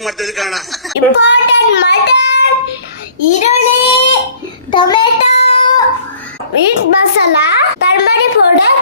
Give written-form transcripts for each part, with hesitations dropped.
Mistake ಮಾಡ್ತಿದ್ದೆ ಕಾರಣ. Important mutton, ಈರುಳ್ಳಿ, tomato, meet masala, turmeric powder,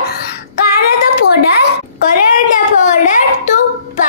ಖಾರದ ಪೌಡರ್, ಕೊರಿಯಾಂಡರ್ ಪೌಡರ್, ತುಪ್ಪ,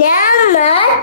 ನಮಕ್,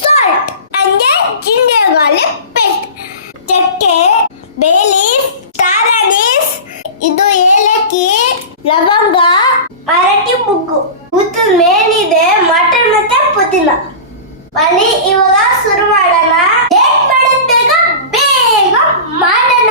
ಸಾಲ್ಟ್ ಅಂದ್ರೆ ಜಿಂಜರ್ ಗಾರ್ಲಿಕ್ ಪೇಸ್ಟ್, ಚಕ್ಕೆ, ಬೇ ಲೀಫ್, ಸ್ಟಾರ್ ಅನೀಸ್, ಇದು ಏಲಕ್ಕಿ, ಲವಂಗ, ಅರಟಿ ಮುಗ್ಗು. ಇದು ಮೇನ್ ಇದೆ ಮಟನ್ ಮತ್ತೆ ಪುದೀನ. ಬನ್ನಿ ಇವಾಗ ಶುರು ಮಾಡೋಣ. ಲೇಟ್ ಮಾಡೋದ್ ಬೇಗ ಬೇಗ ಮಾಡೋಣ.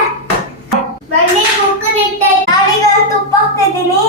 ಬನ್ನಿ ಕುಕ್ಕರ್ ಇಟ್ಟೆ, ನಾನೀಗ ತುಪ್ಪ ಹಾಕ್ತಿದ್ದೀನಿ.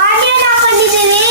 ಆನಿಯನ್ ಹಾಕೊಂಡಿದ್ದೀವಿ.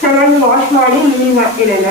ಚೆನ್ನಾಗಿ ವಾಶ್ ಮಾಡಿ ನೀರು ಹಾಕಿರಲ್ಲ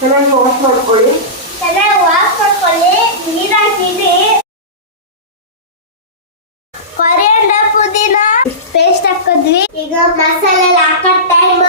ಚೆನ್ನಾಗಿ ವಾಶ್ ಮಾಡ್ಕೊಳ್ಳಿ. ನೀರು ಹಾಕಿದೆ. ಕೊರಿಯಾಂಡರ್ ಪುದೀನ ಪೇಸ್ಟ್ ಹಾಕಿದ್ವಿ. ಈಗ ಮಸಾಲೆ ಹಾಕೋ time.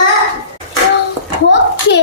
Okay,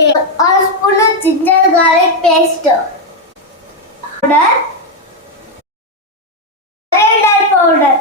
1 spoon ginger garlic paste, coriander powder,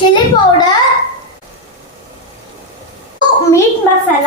chilli powder, meat masala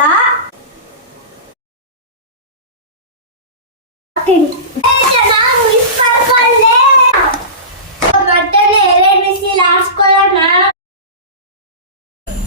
mutton 2 whistle ಹಾಕ್ಸ್ಕೊಳ್ಳೋಣ.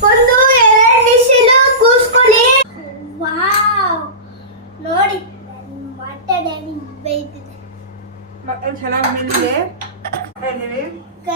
1-2 ವಿಸಿಲ್ ಕೂಸ್ಕೊಳ್ಳಿ. ವಾವ್, ನೋಡಿ ಮಟನ್ ಬೇಯ್ತಿದೆ. ಮಟನ್ ಚೆನ್ನಾಗಿ ಬೆಂದಿದೆ.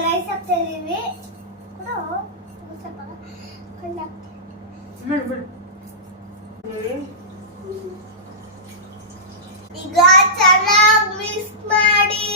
ರೈಸ್ ಹಾಕ್ತಿದ್ದೀವಿ. ಈಗ ಚೆನ್ನಾಗಿ ಮಿಕ್ಸ್ ಮಾಡಿ.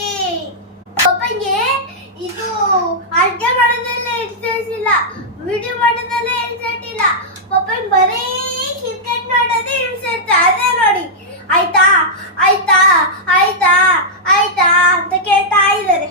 ಪಪ್ಪಂಗೆ ಇದು ಅಡ್ಗೆ ಮಾಡೋದೆಲ್ಲ ಇಂಟ್ರೆಸ್ಟ್ ಇಲ್ಲ, ವಿಡಿಯೋ ಮಾಡೋದೆಲ್ಲ ಇಂಟ್ರೆಸ್ಟ್ ಇಲ್ಲ. ಪಪ್ಪನ್ ಬರೀ ಕ್ರಿಕೆಟ್ ನೋಡೋದೇ ಇಂಟ್ರೆಸ್ಟ್. ಅದೇ ನೋಡಿ ಆಯ್ತಾ ಆಯ್ತಾ ಆಯ್ತಾ ಆಯ್ತಾ ಅಂತ ಕೇಳ್ತಾ ಇದ್ದಾರೆ.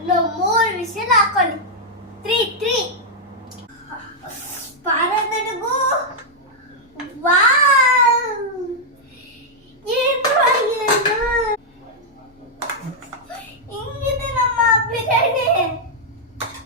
ಇನ್ನು 3 ವಿಸಿಲ್ ಹಾಕೊಳ್ಳಿ. 3 ಪಾರದಡುಗು. ವಾವ್, ಹಿಂಗಿದೆ ನಮ್ಮ ಬಿರಿಯಾನಿ,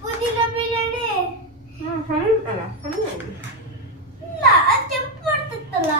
ಪುದೀನ ಬಿರಿಯಾನಿ. ಇಲ್ಲ, ಅದು ಕೆಂಪು ಮಾಡ್ತಿತ್ತಲ್ಲ.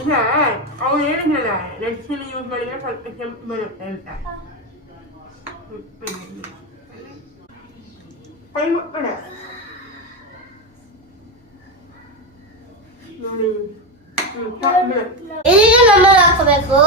ಈಗ ಅವ್ರು ಹೇಳಿದ್ನಲ್ಲ, ರೆಡ್ ಚಿಲ್ಲಿ ಯೂಸ್ ಮಾಡಿದ್ರೆ ಸ್ವಲ್ಪ ಕೆಂಪು ಬರುತ್ತೆ ಅಂತ. ಕೈ ಮುಟ್ಬೇಡ ನೋಡಿ. ಈಗ ನಮ್ಮಲ್ಲಿ ಹಾಕಬೇಕು.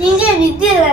ಹಿಂಗೆ ಬಿದ್ದಿಲ್ಲ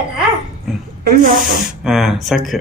ಸಾಕು.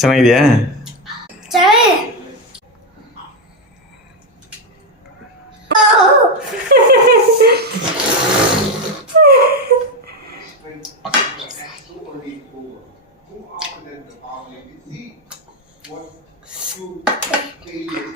ಚೆನ್ನಾಗಿದೆಯಾ? ಚೆನ್ನಾಗಿದೆ.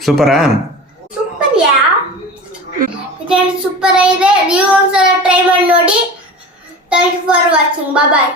ಸೂಪರಾ? ಸೂಪರ್ ಯಾ, ಸೂಪರ್ ಇದೆ. ನೀವು ಒಂದ್ಸಲ ಟ್ರೈ ಮಾಡಿ ನೋಡಿ. Thank you for watching. Bye.